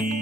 Hello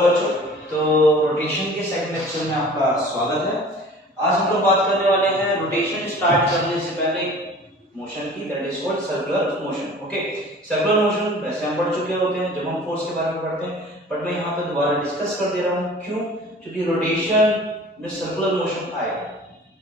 बच्चों, तो rotation के सेकंड लेक्चर में आपका स्वागत है। आज हम लोग बात करने वाले हैं रोटेशन स्टार्ट करने से पहले मोशन की, that is called circular motion. Okay, circular motion वैसे हम पढ़ चुके होते हैं जब हम फोर्स के बारे में पढ़ते हैं, बट मैं यहाँ पे दोबारा डिस्कस कर दे रहा हूँ। क्यों? क्योंकि रोटेशन में सर्कुलर मोशन आएगा।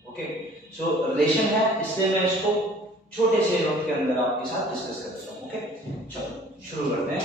ओके, सो रिलेशन है, इसलिए मैं इसको छोटे से वक्त के अंदर आपके साथ डिस्कस कर रहा हूँ। ओके, चलो शुरू करते हैं।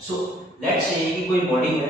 सो लेट्स से कि कोई बॉडी है,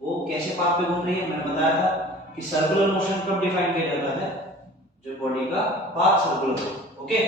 वो कैसे पाथ पे घूम रही है। मैंने बताया था कि सर्कुलर मोशन कब डिफाइन किया जाता है, जो बॉडी का पाथ सर्कुलर हो। ओके,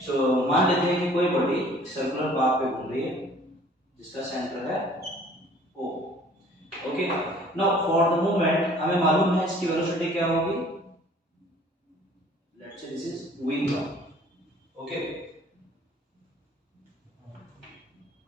सो मान लेते हैं कि कोई बॉडी सर्कुलर पाथ पे घूम रही है जिसका सेंटर है O। Okay, now for the movement हमें मालूम है इसकी वेलोसिटी क्या होगी। लेट्स से दिस इज v। ओके,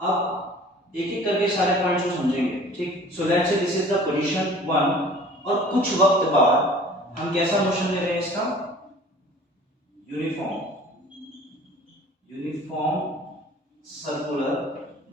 अब एक एक करके सारे पॉइंट्स को समझेंगे। ठीक, so let's say this is the position 1 और कुछ वक्त बाद हम कैसा मोशन ले रहे हैं इसका, यूनिफॉर्म सर्कुलर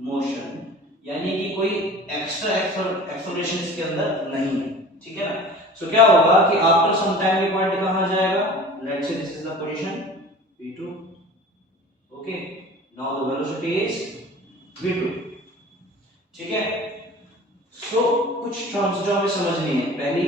मोशन, यानी कि कोई एक्स्ट्रा एक्सेलरेशन इसके अंदर नहीं है। ठीक है ना? सो क्या होगा कि आफ्टर सम टाइम ये पॉइंट कहां जाएगा, let's say this is the position v2। Okay, now the velocity is v2। ठीक है, सो कुछ टर्म्स जो हमें समझनी है। पहली,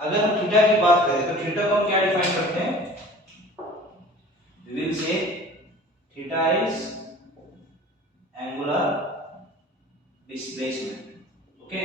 अगर हम थीटा की बात करें तो थीटा को हम क्या डिफाइन करते हैं, we will say theta is angular displacement. Okay,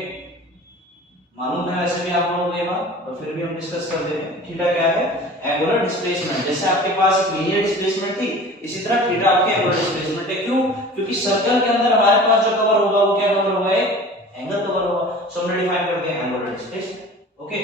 मालूम है वैसे भी आप लोगों को ये बात, तो फिर भी हम डिस्कस कर देते हैं। थीटा क्या है, एंगुलर डिस्प्लेसमेंट। जैसे आपके पास एक लीनियर डिस्प्लेसमेंट थी, इसी तरह थीटा आपके एंगुलर डिस्प्लेसमेंट है। क्यों? क्योंकि सर्कल के अंदर हमारे पास जो कवर होगा वो क्या कवर होगा, एंगल कवर होगा। सो हमने डिफाइन कर दिया angular displacement. Okay,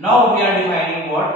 now we are defining what,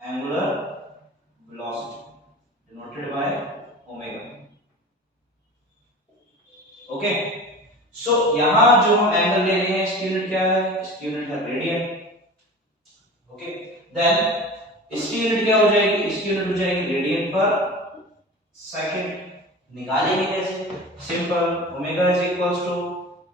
angular velocity denoted by omega. Okay, so यहां जो हम एंगल ले रहे हैं इसकी यूनिट क्या है, इसकी यूनिट है रेडियन। ओके, देन इसकी यूनिट क्या हो जाएगी, इसकी यूनिट हो जाएगी रेडियन पर सेकंड। निकालेंगे कैसे, simple, omega is equals to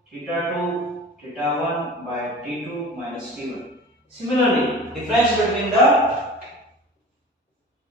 theta two theta one by t2 minus t1। Similarly difference between the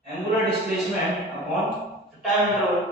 angular displacement upon time interval.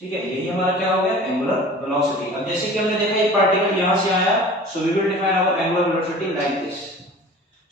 ठीक है, यही हमारा क्या हो गया, एंगुलर वेलोसिटी। अब जैसे कि हमने देखा एक पार्टिकल यहां से आया, so we will define our angular velocity like this.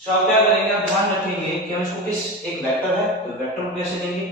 So आप क्या करेंगे, आप ध्यान रखेंगे कि हम इसको किस, एक वेक्टर है तो वेक्टर को कैसे लेंगे,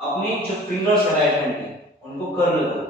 अपनी जो फिंगर्स है राइट हैंड की उनको कर्ल करो।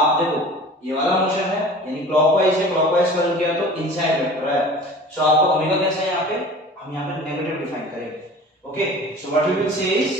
आप देखो ये वाला मोशन है, यानी क्लॉकवाइज है, क्लॉकवाइज कर्ल किया तो इनसाइड वेक्टर है। सो आपका ओमेगा कैसा है, यहाँ पे हम यहाँ पे नेगेटिव डिफाइन करेंगे। Okay, so what we will say is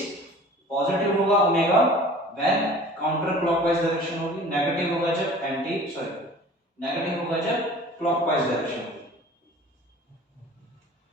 positive होगा omega when counter clockwise direction होगी, नेगेटिव होगा जब नेगेटिव होगा जब क्लॉकवाइज डायरेक्शन होगी।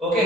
ओके,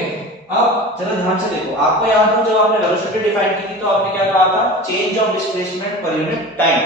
अब जरा ध्यान से देखो, आपको याद हो जब आपने वेलोसिटी डिफाइन की थी तो आपने क्या कहा था, change of displacement per unit time.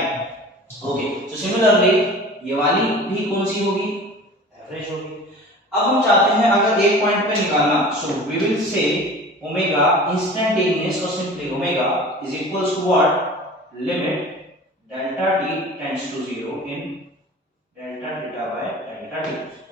Okay, तो सिमिलरली ये वाली भी कौन सी होगी, एवरेज होगी। अब हम चाहते हैं अगर एक पॉइंट पे निकालना, so we will say omega instantaneous, और simply omega is equals to what, limit delta t tends to 0 in delta theta by delta t।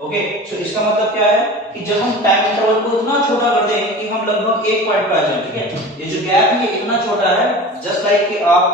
Okay, so इसका मतलब क्या है कि जब हम टाइम इंटरवल को इतना छोटा कर दें कि हम लगभग एक पॉइंट पर आ जाएं। ठीक है, ये जो गैप है ये इतना छोटा है, जस्ट लाइक कि आप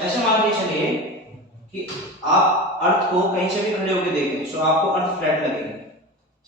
ऐसे मान के चलिए कि आप अर्थ को कहीं से भी खड़े होकर देखें, सो आपको अर्थ फ्लैट लगेगी।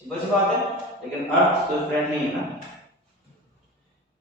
सिंपल सी बात है, लेकिन अर्थ तो फ्लैट नहीं है ना।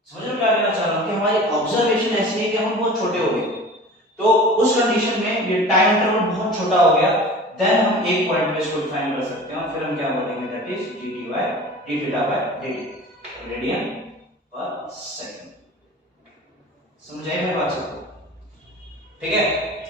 समझ में क्या कहना चाह रहा हूं कि हमारी ऑब्जर्वेशन ऐसी है कि हम बहुत छोटे हो गए, तो उस कंडीशन में ये टाइम इंटरवल बहुत छोटा हो गया, देन हम एक पॉइंट पे इसको डिफाइन कर सकते हैं और फिर हम क्या बोलेंगे, that is dt by d theta by dt, radian per second. समझ आई मेरी बात सबको? ठीक है,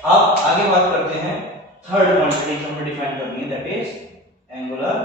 अब आगे बात करते हैं थर्ड क्वांटिटी जो हमें डिफाइन करनी है, दैट इज एंगुलर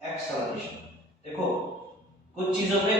एक्सेलरेशन। देखो कुछ चीजों पे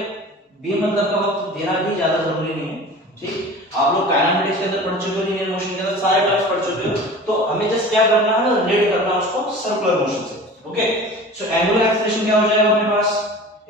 बे मतलब का वक्त देना भी ज्यादा जरूरी नहीं है। ठीक, आप लोग काइनेमेटिक्स के अंदर पढ़ चुके हो, लीनियर मोशन के अंदर सारे टर्म्स पढ़ चुके हो, तो हमें जस्ट क्या करना है, रिलेट करना है उसको सर्कुलर मोशन से। ओके, सो एंगुलर एक्सेलरेशन क्या हो जाएगा अपने पास,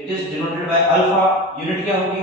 it is denoted by alpha, unit क्या होगी,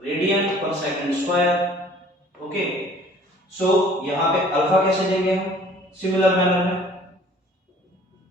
radian per second square. Okay, so यहां पे अल्फा कैसे देंगे हम, सिमिलर मैनर में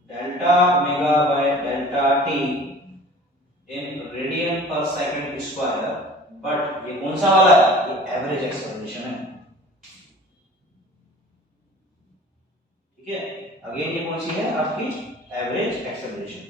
delta omega by delta T in radian per second square, but ये कौन सा वाला है, ये एवरेज एक्सेलरेशन है। ठीक है, अगेन ये कौन सी है आपकी, एवरेज एक्सेलरेशन।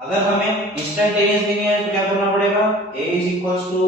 अगर हमें इंस्टेंटेनियस देनी है तो क्या करना पड़ेगा, a is equals to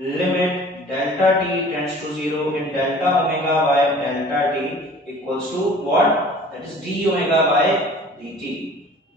limit delta t tends to 0 in delta omega by delta t equals to what, that is d omega by dt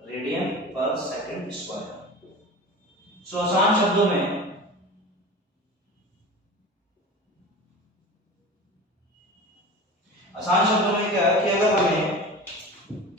radian per second square. So आसान शब्दों में क्या है कि अगर हमें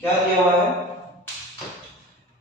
क्या दिया हुआ है,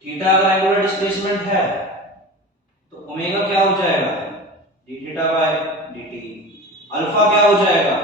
थीटा का एंगुलर डिस्प्लेसमेंट है तो ओमेगा क्या हो जाएगा, d theta by dt, alpha क्या हो जाएगा,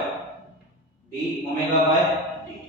d ओमेगा बाय dt।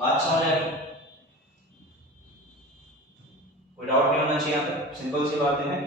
बात समझ आई, कोई डाउट नहीं होना चाहिए, यहाँ पे सिंपल सी बातें हैं।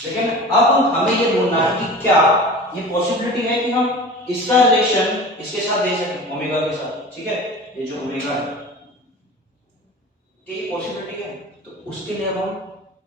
लेकिन अब हमें ये बोलना है कि क्या ये पॉसिबिलिटी है कि हम इसका रिलेशन इसके साथ दे सकें, ओमेगा के साथ। ठीक है, ये जो ओमेगा है ये पॉसिबिलिटी है, तो उसके लिए हम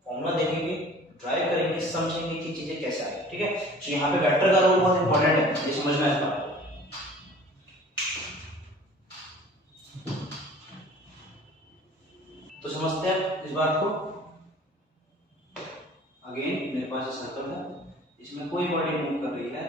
फॉर्मूला देखेंगे, ड्राइव करेंगे, समझेंगे कि चीजें कैसे आई। ठीक है, तो यहाँ पे वेक्टर का रोल बहुत इंपॉर्टेंट है, ये समझना है इस बात को। तो समझते हैं इस बात को। अगेन मेरे पास ये सर्कल है, इसमें कोई बॉडी मूव कर रही है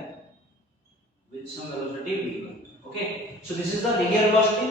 with some velocity v1। Okay, so this is the linear velocity,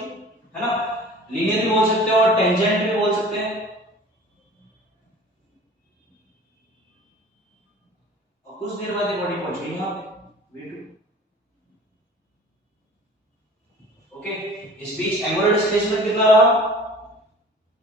है ना, लीनियर भी बोल सकते हो और टेंजेंट भी बोल सकते हैं। और कुछ देर बाद ये बॉडी पहुंच गई यहां पे v2। ओके, इस बीच एंगुलर डिस्प्लेसमेंट कितना रहा,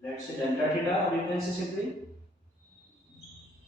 लेट्स से डेल्टा थीटा, और you can say simply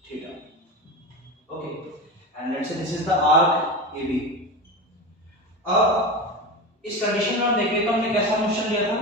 theta. Okay, and let's say this is the arc AB। अब इस कंडीशन में हम देखें तो हमने कैसा मोशन लिया था,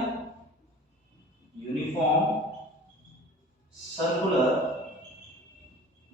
uniform circular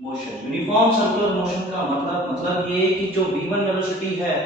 motion. Uniform circular motion का मतलब ये कि जो v1 वेलोसिटी है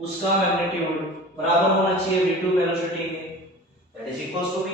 उसका मैग्नीट्यूड बराबर होना चाहिए v2 वेलोसिटी के, that is equals to v।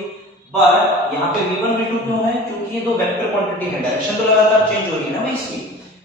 But यहाँ पे v1 v2 क्यों है, क्योंकि ये दो वेक्टर क्वांटिटी है, डायरेक्शन तो लगातार चेंज हो रही है ना भाई इसकी।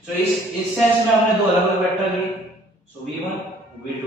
सो इस सेंस में हमने दो अलग अलग वेक्टर लिए, सो v1 v2।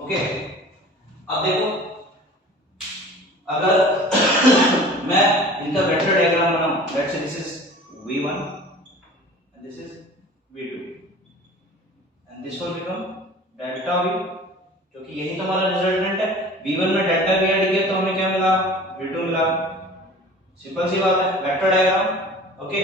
ओके, अब देखो अगर मैं इनका वेक्टर डायग्राम बनाऊं, let's say this is v1 and this is v2 and this will become delta v, क्योंकि यही तो हमारा रिजल्टेंट है। v1 में डेल्टा v ऐड किया तो हमें क्या मिला, v2 मिला। सिंपल सी बात है, वेक्टर डायग्राम। ओके,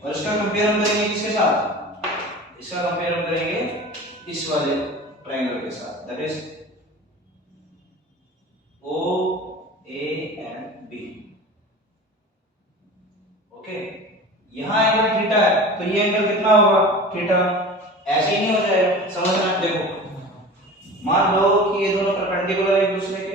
और इसका कंपेयर हम करेंगे किसके साथ, इसका कंपेयर हम करेंगे इस वाले ट्रायंगल के साथ, that is O A and B। Okay, यहां एंगल थीटा है तो ये एंगल कितना होगा, थीटा। ऐसे ही नहीं हो जाएगा, समझना। देखो मान लो कि ये दोनों परपेंडिकुलर एक दूसरे के।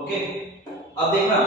ओके, अब देखना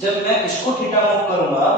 जब मैं इसको थीटा मूव करूंगा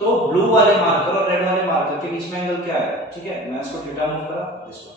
तो ब्लू वाले मार्कर और रेड वाले मार्कर के बीच में एंगल क्या है, ठीक है, मैं इसको थीटा मूव करा, इसको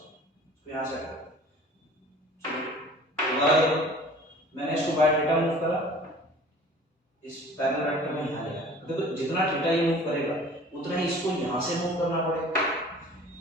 यहां से दोबारा देखो, मैंने इसको बाय थीटा मूव करा, इस पैरेलल वेक्टर में यहां ले आया। देखो जितना थीटा ये मूव करेगा उतना ही इसको यहां से मूव करना पड़ेगा,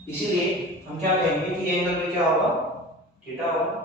इसीलिए हम क्या कहेंगे कि ये एंगल में क्या होगा, थीटा होगा।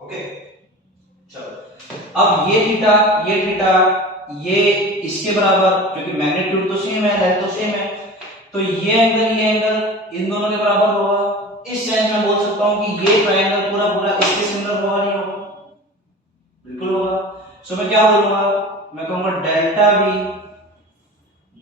ओके, चलो अब ये थीटा ये इसके बराबर, क्योंकि मैग्नीट्यूड तो सेम है, लेंथ तो सेम है, तो ये एंगल इन दोनों के बराबर होगा। इस सेंस में बोल सकता हूं कि ये ट्रायंगल पूरा इसके सिमिलर होगा, नहीं होगा, बिल्कुल होगा। सो मैं क्या बोलूंगा, मैं कहूंगा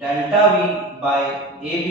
delta v by AB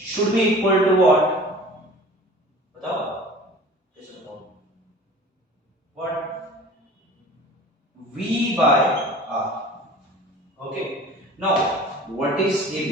should be equal to what, बताओ, जैसे बताओ, what, V by R। Okay, now what is AB।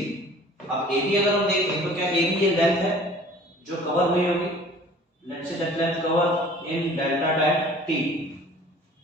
अब AB अगर हम देखें तो क्या AB ये लेंथ है जो कवर हुई होगी, let's say that length cover in delta time t।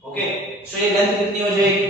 Okay, so ये लेंथ कितनी हो जाएगी,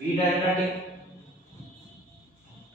v डेल्टा t।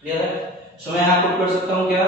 क्लियर है? सो मैं यहां पुट कर सकता हूं क्या,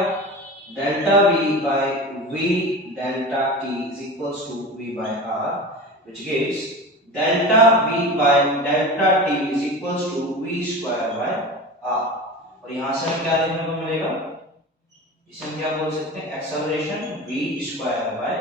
delta v by v delta t is equals to v by r, which gives delta v by delta t is equals to v square by r। और यहां से हमें क्या देखने को मिलेगा, इसे हम क्या बोल सकते हैं, acceleration v square by r।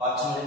बात समझे?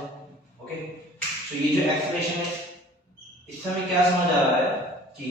ओके, तो ये जो एक्सेलरेशन है इससे हमें क्या समझ आ रहा है कि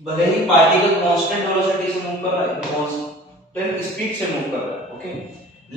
भले ही पार्टिकल कांस्टेंट वेलोसिटी से मूव कर रहा है, कांस्टेंट स्पीड से मूव कर रहा है, ओके,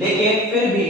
लेकिन फिर भी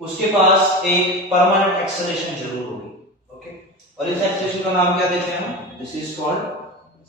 उसके पास एक परमानेंट एक्सेलरेशन जरूर होगी। ओके, और इस एक्सेलरेशन का नाम क्या देते हैं हम, this is called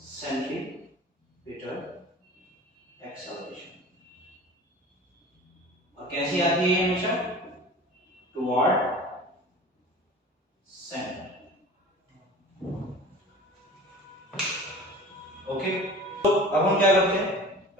centripetal acceleration. और कैसी आती है हमेशा, टुवर्ड सेंटर। ओके, तो अब हम क्या करते हैं,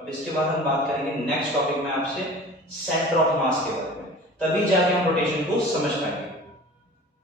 अब इसके बाद हम बात करेंगे नेक्स्ट टॉपिक में आपसे सेंटर ऑफ मास के बारे में, तभी जाके हम रोटेशन को समझ पाएंगे।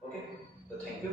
ओके, तो थैंक यू,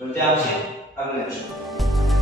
मिलते हैं आपसे अगले लेक्चर में।